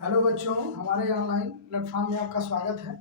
Hello बच्चों, हमारे online platform में आपका स्वागत है।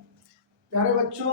प्यारे बच्चों,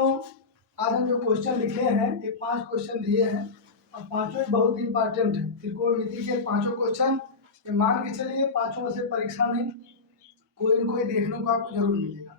आज हम जो क्वेश्चन लिखे हैं ये 5 क्वेश्चन दिए हैं और पांचों ही बहुत इंपॉर्टेंट है। त्रिकोणमिति के पांचों क्वेश्चन ये मान के चलिए पांचों में से परीक्षा में कोई न कोई देखने को आपको जरूर मिलेगा।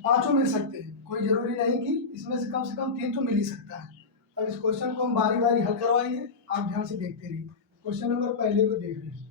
पांचों मिल सकते हैं, कोई जरूरी नहीं कि इसमें से कम 3 तो मिल ही सकता है। अब इस क्वेश्चन को हम बारी बारी हल करवाएंगे, आप ध्यान से देखते रहिए। क्वेश्चन नंबर पहले को देख रहे हैं।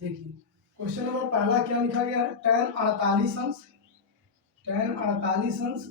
देखिए क्वेश्चन नंबर पहला क्या लिखा गया है, tan 48 अंश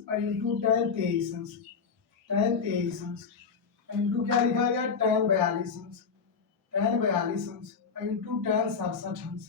इंटू tan 23 अंश, tan 23 अंश इंटू क्या लिखा गया, tan 42 अंश इंटू tan 67 अंश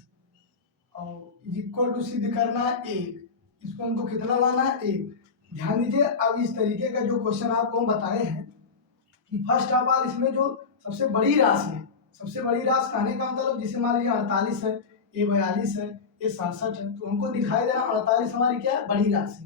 और इक्वल टू सिद्ध करना है 1। इसको हमको कितना लाना है, 1। ध्यान दीजिए, अब इस तरीके का जो क्वेश्चन आपको हम बताए हैं कि फर्स्ट ऑफ ऑल इसमें जो सबसे बड़ी राशि है, सबसे बड़ी राशि कहने का मतलब जिसे मान लीजिए 48 है, ये 42 है, ये 67 है, तो हमको दिखाई दे रहा 48 हमारी क्या है, बड़ी राशि।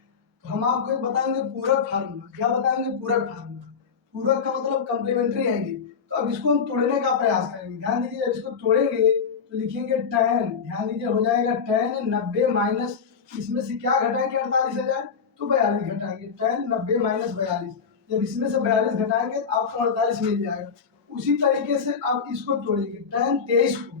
तो हम आपको बताएंगे पूरक फार्मूला। क्या बताएंगे, पूरक फार्मूला। पूरक का मतलब कम्प्लीमेंट्री आएंगे। तो अब इसको हम तोड़ने का प्रयास करेंगे। ध्यान दीजिए, जब इसको तोड़ेंगे तो लिखेंगे tan, ध्यान दीजिए हो जाएगा tan 90 माइनस, इसमें से क्या घटाएंगे 48 हजार, तो 42 घटाएंगे। tan 90 माइनस 42, जब इसमें से 42 घटाएंगे तो आपको 48 मिल जाएगा। उसी तरीके से आप इसको तोड़ेंगे tan 23 को।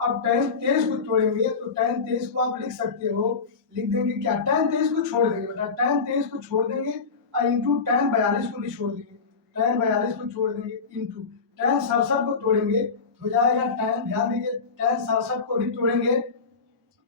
अब tan 23 को तोड़ेंगे तो tan 23 को आप लिख सकते हो, लिख देंगे क्या, tan 23 को छोड़ देंगे बेटा, tan 23 को छोड़ देंगे और इंटू tan 42 को भी छोड़ देंगे, tan 42 को छोड़ देंगे इंटू tan 67 को तोड़ेंगे तो हो जाएगा tan, ध्यान दीजिए tan 67 को भी तोड़ेंगे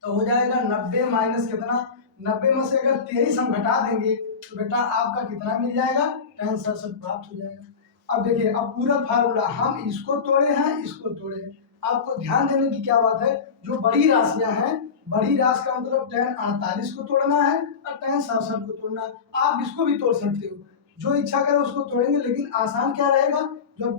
तो हो जाएगा 90 माइनस कितना, 90 में से अगर 23 हम घटा देंगे तो बेटा आपका कितना मिल जाएगा, tan 67 प्राप्त हो जाएगा। अब देखिए, अब पूरा फार्मूला हम इसको तोड़े हैं, इसको तोड़े हैं। आपको ध्यान देने की क्या बात है, जो बड़ी राशियां हैं, बड़ी राशि का मतलब tan 48 को तोड़ना है और tan 67 को तोड़ना है। आप इसको भी तोड़ सकते हो, जो इच्छा करे उसको तोड़ेंगे, लेकिन आसान क्या रहेगा, जब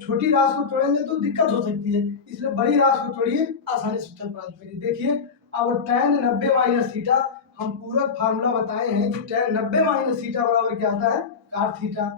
छोटी राशि को तोड़ेंगे तो दिक्कत हो सकती है, इसलिए बड़ी राशि को तोड़िए, आसानी से उत्तर प्राप्त करिए। देखिए अब tan 90 माइनस थीटा, हम पूरक फार्मूला बताए हैं कि tan 90 माइनस थीटा बराबर क्या आता है, cot थीटा।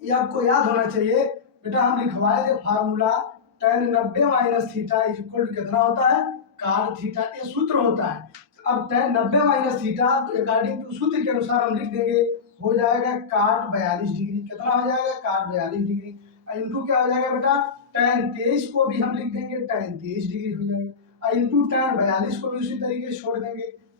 ये आपको याद होना चाहिए बेटा, हम लिखवाए थे formula tan 90 minus theta is equal to कितना होता है, cot थीटा, ये सूत्र होता है। अब tan 90 माइनस थीटा तो अकॉर्डिंग टू सूत्र के अनुसार हम लिख देंगे, हो जाएगा cot 42 डिग्री। कितना हो जाएगा, cot 42 डिग्री इंटू क्या हो जाएगा बेटा, tan 23 को भी हम लिख देंगे tan 23 डिग्री हो जाएगा, इंटू tan 42 को भी उसी तरीके से छोड़ देंगे,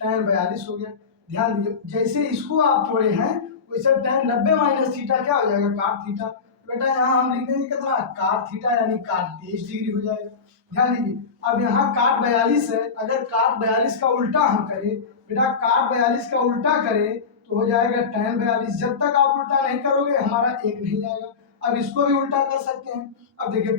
tan 42 हो गया। ध्यान दीजिए, जैसे इसको आप तोड़े हैं वैसे tan 90 माइनस थीटा क्या हो जाएगा, cot थीटा। बेटा यहाँ हम लिख देंगे कितना, cot थीटा यानी cot 23 डिग्री हो जाएगा। ध्यान दीजिए, अब यहाँ cot 42 है, अगर cot 42 का उल्टा हम करें बेटा, cot 42 का उल्टा करें तो हो जाएगा tan 42। जब तक आप उल्टा नहीं करोगे हमारा एक नहीं आएगा। अब इसको भी उल्टा कर सकते हैं। अब देखिए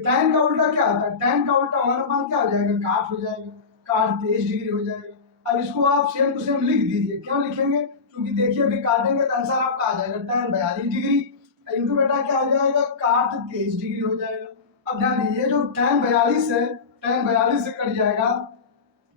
tan का उल्टा क्या आता है, tan का उल्टा 1/, क्या हो जाएगा, cot हो जाएगा, cot 23 डिग्री हो जाएगा। अब इसको आप सेम टू सेम लिख दीजिए। क्यों लिखेंगे, क्योंकि देखिए अभी काटेंगे तो आंसर आपका आ जाएगा tan 42 डिग्री इंटू बेटा क्या हो जाएगा, cot 23 डिग्री हो जाएगा। अब ध्यान दीजिए, जो tan 42 है, tan 42 से कट जाएगा,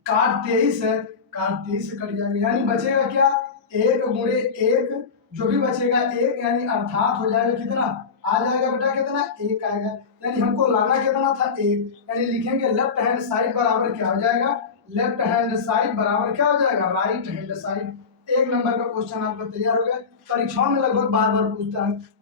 cot 23 है, cot 23 से कट जाएगा, यानी बचेगा क्या, 1 गुणे 1, जो भी बचेगा 1, यानी अर्थात हो जाएगा कितना, आ जाएगा बेटा कितना, 1 आएगा। यानी हमको लाना कितना था, 1, यानी लिखेंगे लेफ्ट हैंड साइड बराबर क्या हो जाएगा, लेफ्ट हैंड साइड बराबर क्या हो जाएगा, राइट हैंड साइड। 1 नंबर का क्वेश्चन आपका तैयार हो गया। परीक्षाओं में लगभग बार बार पूछता है।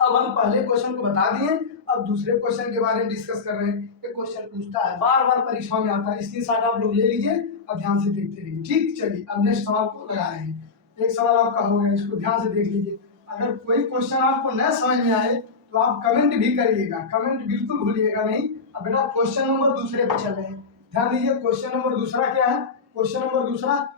अब हम पहले क्वेश्चन को बता दिए, अब दूसरे क्वेश्चन के बारे में डिस्कस कर रहे हैं। ये क्वेश्चन पूछता है, बार बार परीक्षाओं में आता है, स्क्रीनशॉट आप लोग ले लीजिए और ध्यान से देखते रहिए। ठीक, चलिए अब नेक्स्ट सवाल को लगा रहे हैं। एक सवाल आपका हो गया, इसको ध्यान से देख लीजिए। अगर कोई क्वेश्चन आपको न समझ में आए तो आप कमेंट भी करिएगा, कमेंट बिल्कुल भूलिएगा नहीं। अब बेटा क्वेश्चन नंबर दूसरे पे चल रहे हैं। ध्यान दीजिए, क्वेश्चन नंबर दूसरा क्या है, क्वेश्चन नंबर दूसरा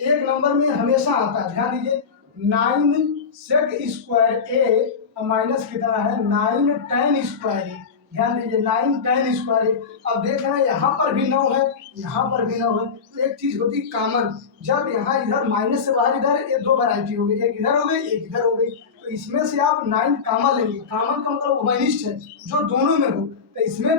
1 नंबर में हमेशा आता है। ध्यान दीजिए, 9 sec स्क्वायर ए माइनस कितना है, 9 tan स्क्वायर ए। ध्यान दीजिए 9 tan स्क्वायर ए। अब देख रहे हैं यहाँ पर भी 9 है, यहाँ पर भी 9 है, तो एक चीज होती है कॉमन, जब यहाँ इधर माइनस से बाहर इधर ये 2 वैरायटी हो गई, एक इधर हो गई एक इधर हो गई, तो इसमें से आप 9 कॉमन लेंगे। कॉमन का मतलब उभयनिष्ठ है, जो दोनों में हो, तो इसमें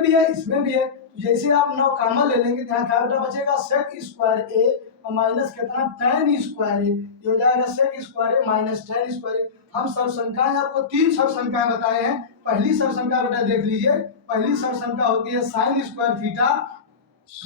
भी है इसमें भी है। जैसे आप 9 कॉमन ले लेंगे तो यहाँ क्या बेटा बचेगा, sec स्क्वायर ए और माइनस कितना tan स्क्वायर ए, ये हो जाएगा sec स्क्वायर ए माइनस tan स्क्वायर ए। हम सर्व संख्याएं आपको 3 सर्व संख्याएं बताए हैं। पहली सर्व संख्या बेटा देख लीजिए, पहली सर्व संख्या होती है sin स्क्वायर थीटा,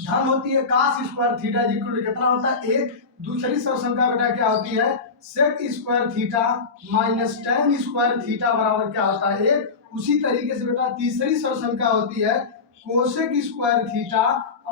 धन होती है cos square theta equal to कितना होता है, 1। दूसरी सरसंख्या बेटा क्या होती है, sec square theta minus tan square theta बराबर क्या होता है 1। उसी तरीके से बेटा तीसरी सरसंख्या होती है cosec square theta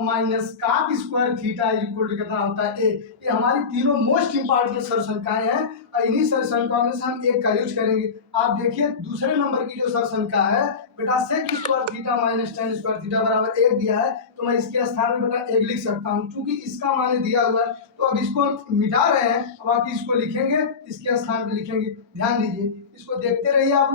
minus cot square theta equal to कितना होता है 1। ये हमारी तीनों मोस्ट इंपॉर्टेंट सरसंख्याएं हैं और इन्हीं सरसंख्याओं में से हम एक का यूज करेंगे। आप देखिए दूसरे नंबर की जो सरसंख्या है बेटा sec square theta minus tan square theta बराबर 1 दिया है, तो मैं इसके स्थान में बेटा 1 लिख सकता हूँ। क्योंकि इसका मान दिया हुआ है तो अब इसको मिटा रहे हैं, बाकी इसको लिखेंगे, इसके स्थान पे लिखेंगे। ध्यान दीजिए, इसको देखते रहिए आप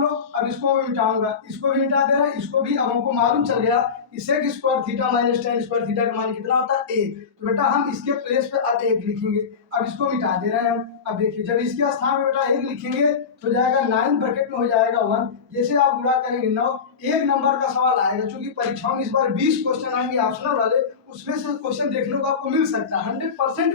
लोग। अब इसको मैं मिटाऊंगा, इसको भी मिटा दे रहा है, इसको भी। अब हमको मालूम चल गया कि sec square theta minus tan square theta का मान कितना होता है 1। तो बेटा हम इसके प्लेस पे अब 1 लिखेंगे। अब इसको मिटा दे रहे हैं हम। अब देखिए जब इसके स्थान में बेटा 1 लिखेंगे तो जाएगा 9 ब्रैकेट में हो जाएगा 1। जैसे आप गुणा करेंगे 9, एक नंबर का सवाल आएगा। क्योंकि परीक्षाओं में इस बार 20 क्वेश्चन आएंगे ऑप्शनल वाले, उसमें से क्वेश्चन देखने को आपको मिल सकता है, 100%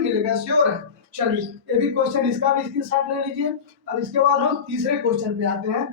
मिलेगा, श्योर है। चलिए ये भी क्वेश्चन, इसका भी स्क्रीनशॉट ले लीजिए। अब इसके बाद हम तीसरे क्वेश्चन पे आते हैं।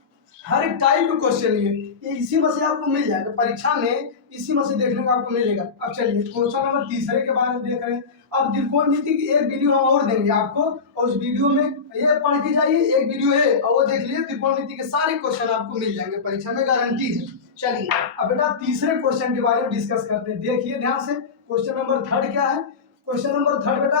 हर एक टाइप का क्वेश्चन ये इसी में से आपको मिल जाएगा परीक्षा में, इसी में से देखने को आपको मिलेगा। अब चलिए क्वेश्चन नंबर तीसरे के बारे में देख रहे हैं। अब त्रिकोण नीति की एक वीडियो हम और देंगे आपको, और उस वीडियो में ये पढ़ के जाइए, एक वीडियो है और वो देख लीजिए, त्रिकोण नीति के सारे क्वेश्चन आपको मिल जाएंगे परीक्षा में, गारंटी है। चलिए अब बेटा तीसरे क्वेश्चन के बारे में डिस्कस करते हैं। देखिए ध्यान से, क्वेश्चन नंबर 3 क्या है। क्वेश्चन नंबर 3 बेटा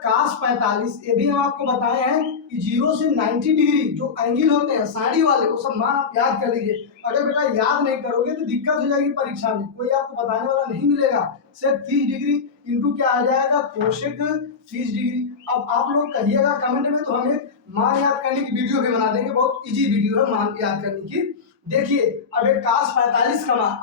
cos 45, ये भी हम आपको बताए हैं कि 0 से 90 डिग्री जो एंगल होते हैं साड़ी वाले, वो सब मान आप याद कर लीजिए। अगर बेटा याद नहीं करोगे तो दिक्कत हो जाएगी परीक्षा में, कोई आपको बताने वाला नहीं मिलेगा। सिर्फ 30 डिग्री इंटू क्या आ जाएगा कोशेक 30 डिग्री। अब आप लोग कहिएगा कमेंट में, तो हम एक मान याद करने की वीडियो भी बना देंगे, बहुत इजी वीडियो है मान याद करने की। देखिए अब एक cos 45 का मान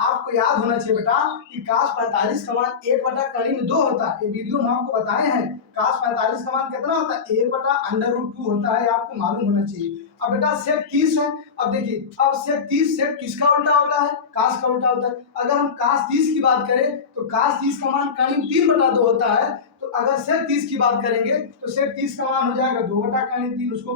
आपको याद होना चाहिए बेटा कि cos 45 का मान 1/2 होता है। ये वीडियो हम आपको बताए हैं। cos 45 का मान कितना होता है 1/√2 होता है, आपको मालूम होना चाहिए। अब बेटा सेक 30 है। अब देखिए अब सेक 30 सेक किसका उल्टा होता है, cos का उल्टा होता है। अगर हम cos 30 की बात करें तो cos 30 का मान करीब 3/2 होता है। तो अगर सेक 30 की बात करेंगे तो सेक 30 का मान हो जाएगा 2/3, उसको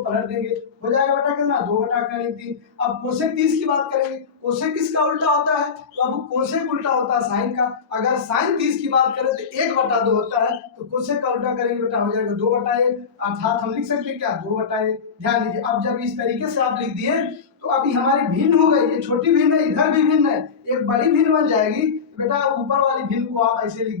पलट देंगे, हो जाएगा बेटा कितना 2/3। अब कोसेक 30 की बात करेंगे, कोसेक किसका उल्टा होता है, तो अब कोसेक उल्टा होता है साइन का। अगर साइन 30 की बात करें तो 1/2 होता है, तो कोसेक का उल्टा करेंगे बेटा हो जाएगा 2/1, अर्थात हम लिख सकते हैं क्या 2/1। ध्यान दीजिए, अब जब इस तरीके से आप लिख दिए तो अभी हमारी भिन्न हो गई, ये छोटी भिन्न है, इधर भी भिन्न है, एक बड़ी भिन्न बन जाएगी। बेटा ऊपर वाली भिन्न को आप ऐसे लिख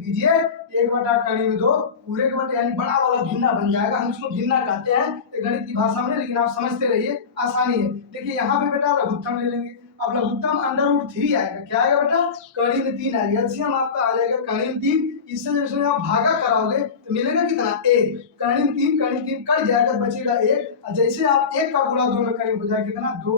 दीजिए 1/2 पूरे के बटे, यानी बड़ा वाला भिन्ना बन जाएगा। हम इसको भिन्ना कहते हैं गणित की भाषा में, लेकिन आप समझते रहिए, आसानी है। देखिए यहाँ पे बेटा लघुत्तम ले लेंगे। अब लघुत्तम √3 आएगा, क्या आएगा बेटा करीब 3 आएगा। एलसीएम आपका आ जाएगा करीब 3। इससे जैसे आप भागा कराओगे तो मिलेगा कितना 1, करीब 3 कट जाएगा, बचेगा 1। और जैसे आप 1 का गुणा 2 में करीब हो जाएगा कितना 2।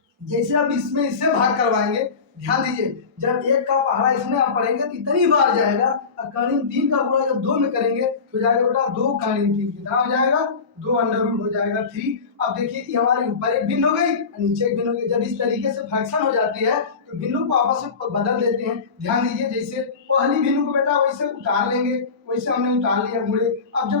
जैसे आप इसमें इससे भाग करवाएंगे, ध्यान दीजिए, जब 1 का पहाड़ा इसमें आप पढ़ेंगे तो इतनी बार जाएगा, और करीब 3 का गुणा जब 2 में करेंगे तो जाएगा बेटा 2 करीब 3 कितना हो जाएगा 2 हो जाएगा 3। अब देखिए ये हमारे ऊपर एक भिन्न हो गई, नीचे एक भिन्न हो गई। जब इस तरीके से फ्रैक्शन हो जाती है तो भिन्नों को आपस में बदल देते हैं। ध्यान दीजिए, जैसे पहली भिन्न को बेटा वैसे उतार लेंगे, वैसे हमने उतार लिया मुड़े। अब जब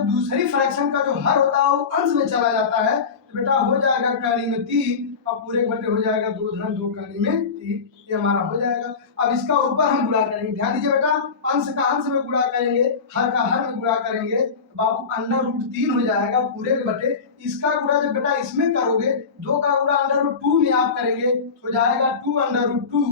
दूसरी फ्रैक्शन का जो हर होता है वो अंश में चला जाता है तो बेटा हो जाएगा करीब 3, अब पूरे बटे हो जाएगा 2 करीब 3, ये हमारा हो जाएगा। अब इसका ऊपर हम गुणा करेंगे, ध्यान दीजिए बेटा, अंश का अंश में गुणा करेंगे, हर का हर में गुणा करेंगे, बाबू √3 हो जाएगा पूरे के बटे। इसका गुणा जब बेटा इसमें करोगे, 2 का गुणा √2 में आप करेंगे तो जाएगा 2 √2।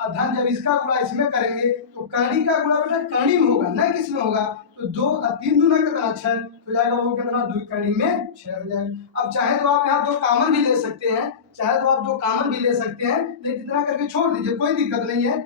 और धन जब इसका गुणा इसमें करेंगे तो कड़ी का गुणा बेटा कड़ी में होगा, न किसमें होगा, तो 2 और 3 दूना कितना 6 हो जाएगा, वो कितना 2 कड़ी में 6 हो जाएगा। अब चाहे तो आप यहाँ 2 कॉमन भी ले सकते हैं, चाहे तो आप 2 कॉमन भी ले सकते हैं, लेकिन इतना करके छोड़ दीजिए, कोई दिक्कत नहीं है।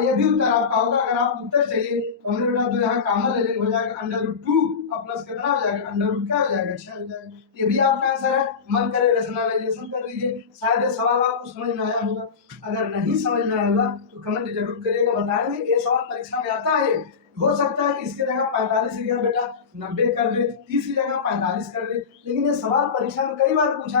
ये भी उत्तर आपका होगा। अगर आप उत्तर चाहिए तो हमने बेटा 2 यहाँ कॉमन ले लेंगे, हो जाएगा √2 और प्लस कितना हो जाएगा √2 क्या हो जाएगा 6 हो जाएगा। ये भी आपका आंसर है। मन करे रैशनलाइजेशन कर लीजिए। शायद ये सवाल आपको समझ में आया होगा, अगर नहीं समझ में आया होगा तो कमेंट जरूर करिएगा, बताएंगे। ये सवाल परीक्षा में आता है, हो सकता है कि इसके जगह 45 की जगह बेटा 90 कर दे, 30 की जगह 45 कर दे, लेकिन ये सवाल परीक्षा में कई बार पूछा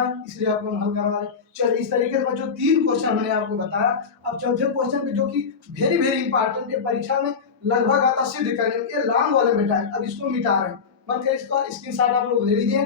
है, इसलिए आपको हम हल करवा रहे हैं। चलिए इस तरीके से बच्चों 3 क्वेश्चन हमने आपको बताया। अब चौथे क्वेश्चन पे जो कि वेरी इंपॉर्टेंट है, परीक्षा में लगभग आता सिद्ध करने, ये लॉन्ग वाले बेटा है। अब इसको मिटा रहे हैं, मतलब इसका स्क्रीनशॉट आप लोग ले लीजिए।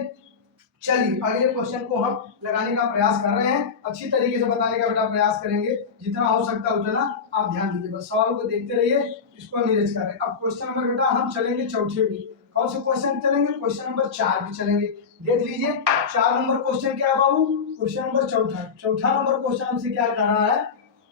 चलिए अगले क्वेश्चन को हम लगाने का प्रयास कर रहे हैं, अच्छी तरीके से बताने का बेटा प्रयास करेंगे, जितना हो सकता है उतना आप ध्यान दीजिए। बस सवालों को देखते रहिए, इसको हम नीरज कर रहे हैं। अब क्वेश्चन नंबर बेटा हम चलेंगे चौथे में। कौन से क्वेश्चन चलेंगे? क्वेश्चन नंबर 4 भी चलेंगे। देख लीजिए 4 नंबर क्वेश्चन क्या है बाबू? क्वेश्चन नंबर चौथा नंबर क्वेश्चन हमसे क्या कह रहा है?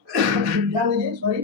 ध्यान दीजिए, सॉरी,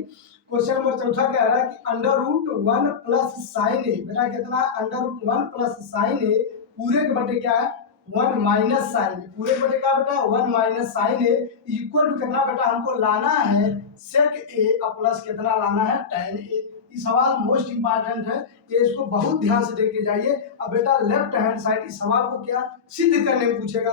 क्वेश्चन नंबर चौथा क्या रहा है कि अंडर रूट 1 प्लस साइन ए, बेटा कितना? अंडर रूट 1 प्लस साइन ए पूरे के बटे क्या है? 1 माइनस साइन ए, पूरे के बटे क्या बेटा? 1 minus sine A equal to कितना बेटा? हमको लाना है सेक ए और प्लस कितना लाना है? tan ए। ये सवाल मोस्ट इंपॉर्टेंट है, ये इसको बहुत ध्यान से देख के जाइए। अब बेटा लेफ्ट हैंड साइड इस सवाल को क्या सिद्ध करने में पूछेगा,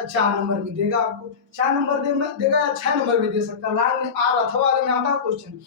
4 नंबर में देगा आपको, 4 नंबर देगा या 6 नंबर में दे सकता है। लाइन में आर अथवा वाले में आता है क्वेश्चन।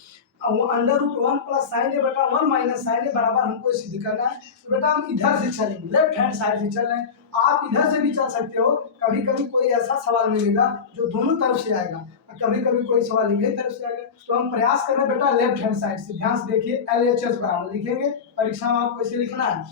अब वो अंडर रूट 1 प्लस साइन ए बेटा 1 माइनस साइन ए बराबर हमको सिद्ध करना है। तो बेटा हम इधर से चलेंगे, लेफ्ट हैंड साइड से चल रहे हैं, आप इधर से भी चल सकते हो। कभी कभी कोई ऐसा सवाल मिलेगा जो दोनों तरफ से आएगा, कभी कभी कोई सवाल एक ही तरफ से आएगा। तो हम प्रयास कर रहे हैं बेटा लेफ्ट हैंड साइड से। ध्यान से देखिए, LHS बराबर लिखेंगे, परीक्षा में आपको इसे लिखना है।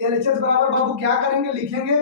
LHS बराबर बाबू क्या करेंगे? लिखेंगे,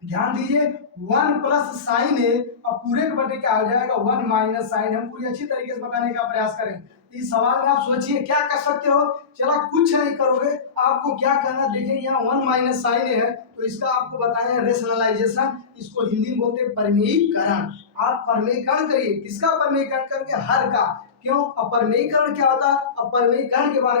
ध्यान दीजिए 1 प्लस साइन ए और पूरे के बटे क्या हो जाएगा? 1 माइनस साइन। हम पूरी अच्छी तरीके से बताने का प्रयास करें। इस सवाल में आप सोचिए क्या कर सकते हो। चला कुछ नहीं करोगे, आपको क्या करना, देखिए यहाँ 1 माइनस साइन ए है तो इसका आपको बताया रेशनलाइजेशन, इसको हिंदी में बोलते हैं परमेयीकरण। आप परमेयीकरण करिए, किसका परमेयीकरण करके? हर का। क्यों? अपरमेयीकरण क्या होता है? अपरमेयीकरण के बारे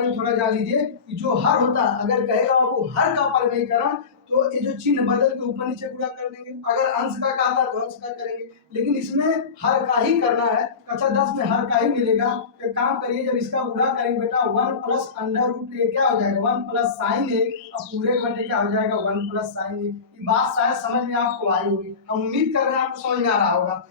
में थोड़ा जान लीजिए कि जो हर होता है, अगर कहेगा वो हर का परमेयीकरण तो ये जो चिन्ह बदल के ऊपर नीचे गुणा कर देंगे। अगर अंश का आता है तो अंश का करेंगे, लेकिन इसमें हर का ही करना है। कक्षा 10 में हर का ही मिलेगा। एक काम करिए, जब इसका गुणा करेंगे बेटा 1 प्लस अंडर रूट ए क्या हो जाएगा? 1 प्लस साइन ए और पूरे बटे क्या हो जाएगा? 1 प्लस साइन ए। ये बात शायद समझ में आपको आई होगी, हम उम्मीद कर रहे हैं आपको समझ में आ रहा होगा।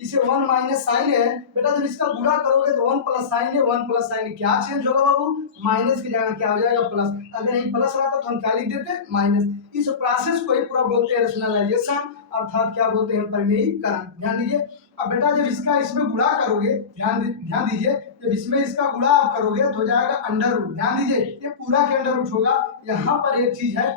इसे 1 माइनस साइन है बेटा, जब इसका गुणा करोगे तो 1 प्लस साइन है, 1 प्लस साइन क्या चेंज होगा बाबू? माइनस की जगह क्या हो जाएगा? प्लस। अगर यही प्लस रहता तो हम क्या लिख देते? माइनस। इस प्रोसेस को ही पूरा बोलते हैं रेशनलाइजेशन, अर्थात क्या बोलते हैं? परमेयीकरण। ध्यान दीजिए, अब बेटा जब इसका इसमें गुणा करोगे, ध्यान दीजिए, जब इसमें इसका गुणा आप करोगे तो हो जाएगा अंडर रूट। ध्यान दीजिए, ये पूरा के अंडर रूट होगा। यहाँ पर एक चीज है,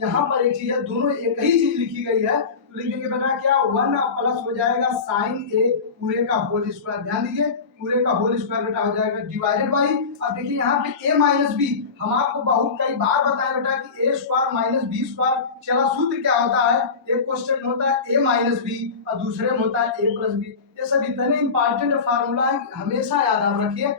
यहाँ पर एक चीज है, दोनों एक ही चीज लिखी गई है। तो लिख देंगे बेटा क्या? 1 प्लस हो जाएगा साइन ए पूरे का होल स्क्वायर। ध्यान दीजिए, पूरे का होल स्क्वायर बेटा हो जाएगा डिवाइडेड बाई, अब देखिए यहाँ पे a माइनस बी, हम आपको बहुत कई बार बताए बेटा कि a square minus B square. चला सूत्र क्या होता है? एक क्वेश्चन होता है a माइनस बी और दूसरे में होता है a प्लस बी। ये सब इतने इंपॉर्टेंट फार्मूला है, हमेशा याद आप रखिए,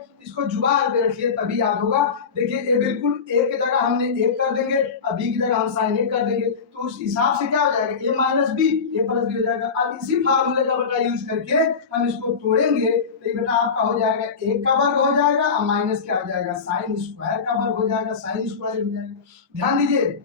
इसको जुबान पे रखिए तभी याद होगा। देखिए ए बिल्कुल ए की जगह हमने एक कर देंगे और बी की जगह हम साइन एक कर देंगे, तो उस हिसाब से क्या हो जाएगा? ए माइनस बी ए प्लस बी हो जाएगा। अब इसी फार्मूले का बेटा यूज करके हम इसको तोड़ेंगे तो ये बेटा आपका हो जाएगा एक का वर्ग हो जाएगा और माइनस क्या हो जाएगा? साइन स्क्वायर का वर्ग हो जाएगा, साइन स्क्वायर हो जाएगा। ध्यान दीजिए,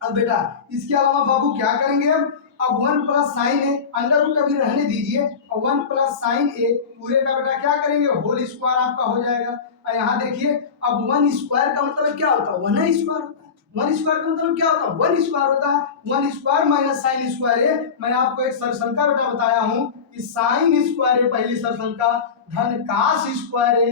अब बेटा इसके अलावा बाबू क्या करेंगे? अब 1 plus sign A under root अभी रहने दीजिए, और 1 प्लस साइन ए पूरे का बेटा क्या करेंगे? होल स्क्वायर आपका हो जाएगा। और यहाँ देखिए, अब 1 स्क्वायर का मतलब क्या होता है? 1 स्क्वायर होता है। 1 स्क्वायर का मतलब क्या होता है? 1 स्क्वायर होता है। 1 स्क्वायर माइनस साइन स्क्वायर है। मैं आपको एक सरसंख्या बेटा बताया हूँ कि साइन स्क्वायर है पहली सरसंख्या, धन कास स्क्वायर है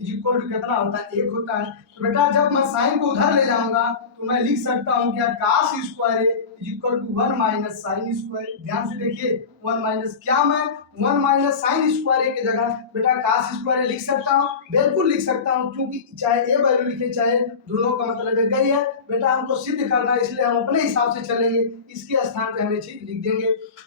इज इक्वल टू कितना होता है? 1 होता है। तो बेटा जब मैं साइन को उधर ले जाऊंगा तो मैं लिख सकता हूँ क्या? कास स्क्वायर है is equal to 1 minus sine square. ध्यान से देखिए, 1 माइनस क्या, मैं 1 माइनस साइन स्क्वायर की जगह बेटा कास स्क्वायर लिख सकता हूँ, बिल्कुल लिख सकता हूँ, क्योंकि चाहे ए वैल्यू लिखे चाहे दोनों का मतलब एक ही है। बेटा हमको सिद्ध करना है, इसलिए हम अपने हिसाब से चलेंगे, इसके स्थान पे हम ये चीज लिख देंगे।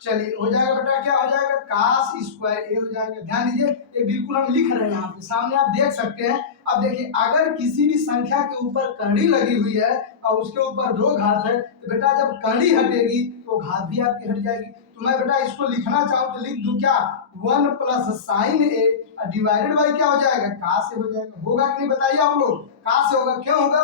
चलिए हो जाएगा बेटा, क्या हो जाएगा? कास स्क्वायर ए हो जाएगा। ध्यान दीजिए, ये बिल्कुल हम लिख रहे हैं, यहाँ पे सामने आप देख सकते हैं। अब देखिए, अगर किसी भी संख्या के ऊपर कड़ी लगी हुई है और उसके ऊपर 2 घात है तो बेटा जब कड़ी हटेगी तो घात भी आपकी हट जाएगी। तो मैं बेटा इसको लिखना चाहूँ तो लिख दूं क्या? 1 plus sign A divided by क्या हो जाएगा? कास से हो जाएगा। होगा कि नहीं बताइए आप लोग? कास से होगा। क्यों होगा?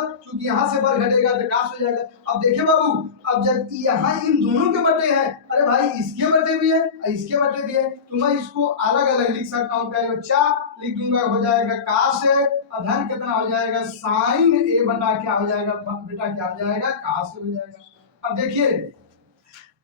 क्योंकि यहाँ से वर्ग घटेगा तो कास हो जाएगा। अब देखिए बाबू, अब जब यहाँ इन दोनों के बटे हैं, अरे भाई इसके बटे भी है और इसके बटे भी है, तो मैं इसको अलग अलग लिख सकता हूँ। पहले बच्चा लिख दूंगा, हो जाएगा कास है और धन कितना हो जाएगा? साइन ए बटा क्या हो जाएगा? बेटा क्या हो जाएगा? कास हो जाएगा। अब देखिए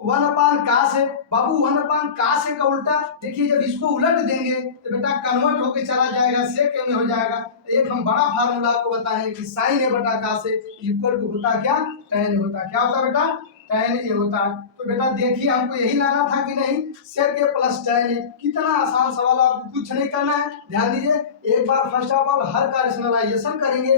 1 अपान कास है बाबू, 1 अपान कास है का उल्टा देखिए, जब इसको उलट देंगे तो बेटा कन्वर्ट होके चला जाएगा, सेक में हो जाएगा। एक हम बड़ा फार्मूला आपको बताएं कि साइन ए बटा कास है इक्वल टू होता क्या? tan होता। क्या होता बेटा? tan a होता है। तो बेटा देखिए हमको यही लाना था कि नहीं, sec a plus tan a। कितना आसान सवाल, आपको कुछ नहीं करना है। ध्यान दीजिए, एक बार फर्स्ट ऑफ ऑल हर का रेशनलाइजेशन करेंगे,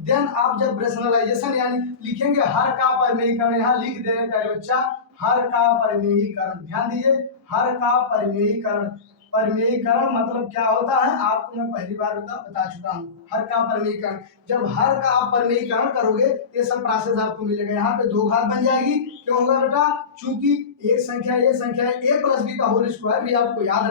देन आप जब रेशनलाइजेशन यानी लिखेंगे हर का परिमेयीकरण, यहाँ लिख दे रहे हैं प्यारे बच्चा हर का परिमेयीकरण। ध्यान दीजिए, हर का परिमेयीकरण, परिमेयीकरण मतलब क्या होता है आपको मैं पहली बार बता चुका हूँ। हर का परिमेयीकरण, जब हर का आप परिमेयीकरण करोगे ये सब प्रोसेस आपको मिलेगा। यहाँ पे दो घात बन जाएगी, क्यों होगा बेटा, चूंकि एक संख्या ये संख्या है, a प्लस बी का होल स्क्वायर भी आपको याद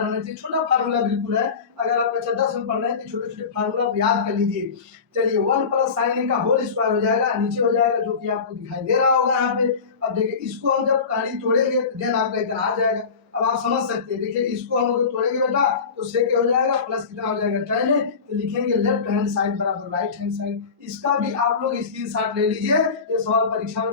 रहना चाहिए। छोटा फार्मूला बिल्कुल है, अगर आप कक्षा 10 में पढ़ रहे हैं तो छोटे छोटे फार्मूला आप याद कर लीजिए। चलिए 1 प्लस साइन ए का होल स्क्वायर हो जाएगा, नीचे हो जाएगा जो कि आपको दिखाई दे रहा होगा यहाँ पे। अब देखिए इसको हम जब कहानी तोड़ेंगे तो देन आपका इतना आ जाएगा। अब आप समझ सकते हैं, देखिए इसको हम लोग तोड़ेंगे बेटा तो sec हो जाएगा प्लस कितना हो जाएगा tan a, तो लिखेंगे लेफ्ट हैंड साइड बराबर राइट हैंड साइड। इसका भी आप लोग स्क्रीनशॉट ले लीजिए, ये सवाल परीक्षा में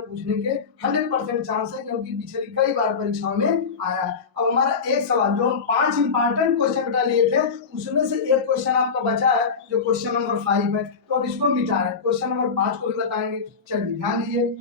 पूछने के 100% चांस है, क्योंकि पिछली कई बार परीक्षाओं में आया है। अब हमारा एक सवाल जो हम 5 इंपॉर्टेंट क्वेश्चन बेटा लिए थे उसमें से एक क्वेश्चन आपका बचा है जो क्वेश्चन नंबर 5 है, तो अब इसको मिटा रहे हैं, क्वेश्चन नंबर 5 को भी बताएंगे। चलिए ध्यान दीजिए,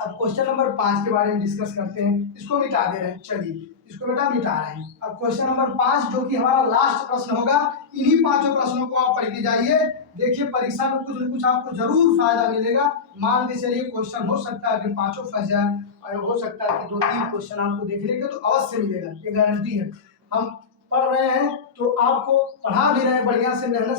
अब क्वेश्चन नंबर 5 के बारे में डिस्कस करते हैं। इसको मिटा दे रहे हैं, चलिए इसको बेटा मिटा रहे हैं। अब क्वेश्चन नंबर 5 जो कि हमारा लास्ट प्रश्न होगा, इन्हीं पांचों प्रश्नों को आप पढ़ के जाइए। देखिए परीक्षा में कुछ न कुछ आपको जरूर फायदा मिलेगा। मान के चलिए क्वेश्चन हो सकता है कि पांचों फंस जाए, और हो सकता है कि 2-3 क्वेश्चन आपको देखने के तो अवश्य मिलेगा, ये गारंटी है। हम पढ़ रहे हैं तो आपको पढ़ा भी रहे हैं बढ़िया से मेहनत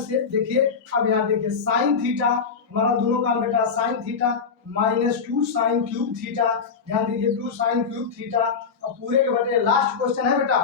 से। देखिए अब यहाँ देखिए साइन थीटा, हमारा दोनों का बेटा sine theta -2 sine cube theta. ध्यान दीजिए 2 साइन क्यूब थीटा, अब पूरे के बटे लास्ट क्वेश्चन है बेटा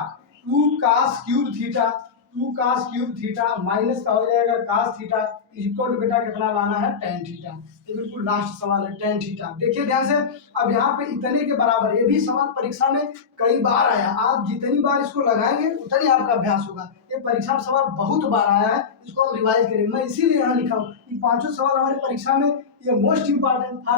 2 cos cube theta, 2 cos cube theta minus का हो जाएगा cos थीटा इक्वल टू बेटा कितना लाना है tan थीटा। ये बिल्कुल लास्ट सवाल है tan थीटा। देखिए ध्यान से, अब यहाँ पे इतने के बराबर, ये भी सवाल परीक्षा में कई बार आया, आप जितनी बार इसको लगाएंगे उतनी आपका अभ्यास होगा। ये परीक्षा में सवाल बहुत बार आया है, इसको आप रिवाइज करें। मैं इसीलिए यहाँ लिखा हूँ कि पांचों सवाल हमारी परीक्षा में ये मोस्ट इंपॉर्टेंट था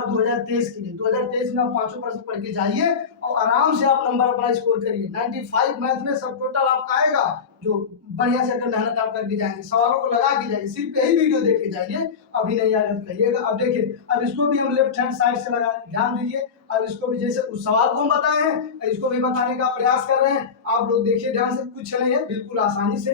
2023 के लिए। 2023 में आप पांचों प्रश्न पढ़ के जाइए और आराम से आप नंबर अपना स्कोर करिए। 95 मैथ में सब टोटल आपका आएगा, जो बढ़िया से अगर मेहनत आप करके जाएंगे, सवालों को लगा के जाइए, सिर्फ यही वीडियो देख के जाइए, अभी नहीं आया कहिएगा। अब देखिए अब इसको भी हम लेफ्ट हैंड साइड से लगा, ध्यान दीजिए। अब इसको भी जैसे उस सवाल को हम बताए हैं इसको भी बताने का प्रयास कर रहे हैं, आप लोग देखिए ध्यान से, कुछ नहीं है, बिल्कुल आसानी से।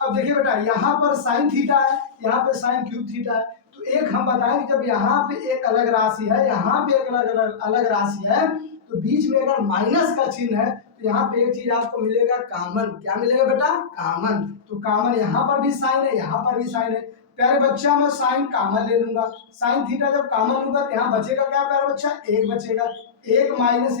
अब देखिए बेटा यहाँ पर साइन थीटा है, यहाँ पे साइन क्यूब थीटा है, तो एक हम बताएं कि जब यहाँ पे एक अलग राशि है, यहाँ पे एक अलग राशि है, तो बीच में अगर माइनस का चिन्ह है तो यहाँ पे एक चीज आपको मिलेगा कॉमन। क्या मिलेगा बेटा, कॉमन। तो कॉमन यहाँ पर भी साइन है, यहाँ पर भी साइन है। प्यारे बच्चा मैं साइन कॉमन ले लूंगा, साइन थीटा जब कॉमन लूंगा तो यहाँ बचेगा क्या प्यारे बच्चा, एक बचेगा, एक माइनस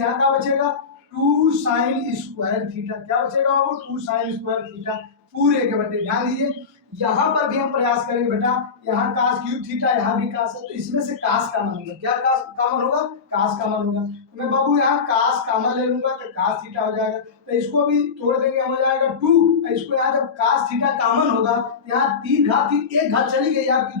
यहाँ का बचेगा 2 साइन स्क्वायर थीटा। क्या बचेगा बाबू, 2 साइन स्क्वायर थीटा पूरे के बटे। ध्यान दीजिए यहाँ पर भी हम प्रयास करेंगे बेटा, यहाँ कास क्यूब थीटा, यहाँ भी कास है, तो इसमें से कास कॉमन होगा। क्या कास कॉमन होगा, कास कॉमन होगा। तो मैं बाबू यहाँ कास कॉमन ले लूंगा तो कास थीटा हो जाएगा, तो इसको भी तोड़ देंगे, हो जाएगा 2। इसको यहाँ जब कास थीटा कॉमन होगा, यहाँ 3 घात थी, एक घात चली गई, आपकी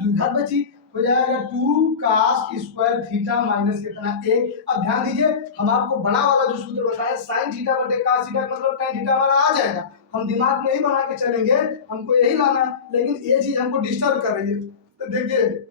2 घात बची, हो जाएगा 2 cos स्क्वायर थीटा माइनस कितना 1। अब ध्यान दीजिए हम आपको बड़ा वाला जो सूत्र बताया साइन थीटा बटे cos थीटा मतलब tan थीटा वाला आ जाएगा, हम दिमाग में ही बना के चलेंगे, हमको यही लाना है, लेकिन ये चीज हमको डिस्टर्ब कर रही है। तो देखिए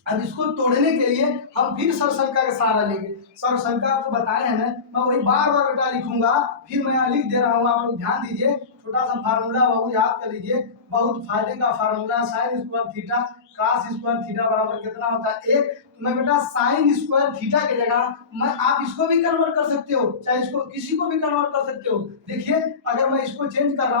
अब इसको तोड़ने के लिए हम फिर सरसंख्या का सहारा लेंगे। सरसंख्या आपको बताए हैं ना, मैं वही बार बार बेटा लिखूंगा, फिर मैं यहाँ लिख दे रहा हूँ, आप लोग ध्यान दीजिए। छोटा सा फार्मूला बाबू याद कर लीजिए, बहुत फायदे का formula, sine square theta cos square theta बराबर कितना होता है 1। तो मैं बेटा साइन स्क्वायर थीटा की जगह मैं, आप इसको भी कन्वर्ट कर सकते हो, चाहे इसको किसी को भी कन्वर्ट कर सकते हो। देखिए अगर मैं इसको चेंज कर रहा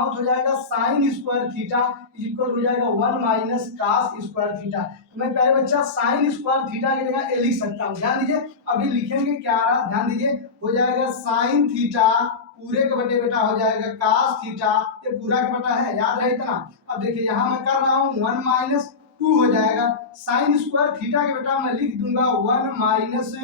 हूँ तो हो जाएगा साइन स्क्वायर थीटा इक्वल हो जाएगा 1 माइनस कास स्क्वायर थीटा। तो मैं पहले बच्चा साइन स्क्वायर थीटा की जगह ए लिख सकता हूँ। ध्यान दीजिए अभी लिखेंगे क्या आ रहा, ध्यान दीजिए, हो जाएगा साइन थीटा पूरे के बटे बेटा हो जाएगा कास थीटा, ये पूरा के बटा है, याद रहे इतना। अब देखिए यहाँ मैं कर रहा हूँ 1 माइनस 2 हो जाएगा, साइन स्क्वायर थीटा के बेटा मैं लिख दूंगा 1 minus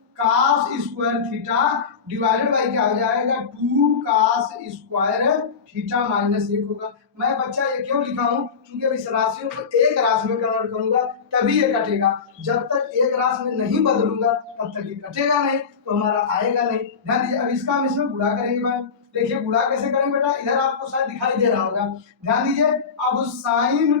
cos square theta divided by क्या हो जाएगा 2 कास स्क्वायर थीटा माइनस 1 होगा। मैं बच्चा ये क्यों लिखा हूँ, क्योंकि अब इस राशियों को एक राशि में कन्वर्ट करूंगा तभी ये कटेगा, जब तक एक राशि में नहीं बदलूंगा तब तक ये कटेगा नहीं, तो हमारा आएगा नहीं। ध्यान दीजिए अब इसका हम इसमें गुणा करेंगे भाई, देखिए गुणा कैसे करेंगे बेटा, इधर आपको शायद दिखाई दे रहा होगा। ध्यान दीजिए अब साइन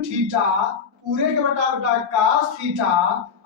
थीटा पूरे के बटा बेटा कास थीटा,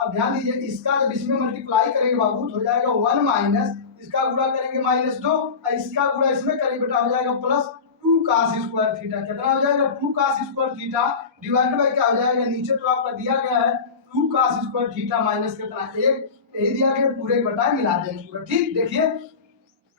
अब ध्यान दीजिए इसका जब इसमें मल्टीप्लाई करेंगे बाबू तो हो जाएगा 1 माइनस इसका गुणा करेंगे -2 और इसका गुणा इसमें करेंगे बेटा हो जाएगा +2 cos स्क्वायर थीटा। कितना हो जाएगा 2 cos square theta divided by क्या हो जाएगा, नीचे तो आपका दिया गया है 2 cos स्क्वायर थीटा माइनस कितना 1, यही दिया गया, पूरे बटा मिला देंगे पूरा। ठीक, देखिए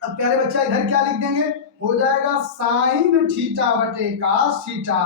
अब प्यारे बच्चा इधर क्या लिख देंगे, हो जाएगा साइन थीटा बटे cos थीटा।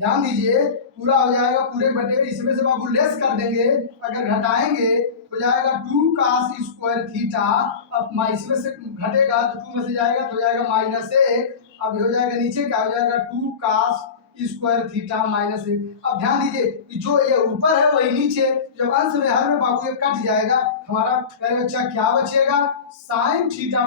ध्यान दीजिए पूरा हो जाएगा पूरे बटे, इसमें से बाबू लेस कर देंगे, अगर घटाएंगे तो जाएगा 2 cos स्क्वायर थीटा। अब इसमें से घटेगा तो 2 में से जाएगा तो हो जाएगा -1। अब हो जाएगा नीचे क्या हो जाएगा 2 cos स्क्वायर थीटा -1। अब ध्यान दीजिए कि जो ये ऊपर है वही नीचे, जब अंश में हर में बाबू ये कट जाएगा, हमारा प्यारे बच्चा क्या बचेगा, साइन थीटा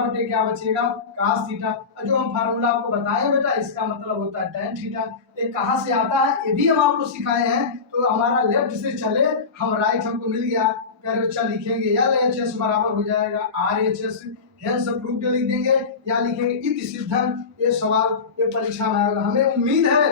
बटे क्या बचेगा, cos थीटा। और जो हम फार्मूला आपको बताए बेटा इसका मतलब होता है tan थीटा। ये कहाँ से आता है ये भी हम आपको सिखाए हैं। तो हमारा लेफ्ट से चले हम राइट हमको मिल गया, प्यारे बच्चा लिखेंगे LHS बराबर हो जाएगा RHS, हेंस प्रूव्ड लिख देंगे या लिखेंगे इति सिद्धम। ये सवाल ये परीक्षा में आएगा। हमें उम्मीद है,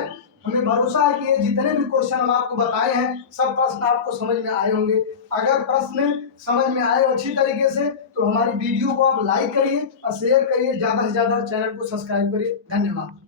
हमें भरोसा है कि ये जितने भी क्वेश्चन हम आपको बताए हैं सब प्रश्न आपको समझ में आए होंगे। अगर प्रश्न समझ में आए अच्छी तरीके से तो हमारी वीडियो को आप लाइक करिए और शेयर करिए, ज़्यादा से ज़्यादा चैनल को सब्सक्राइब करिए। धन्यवाद।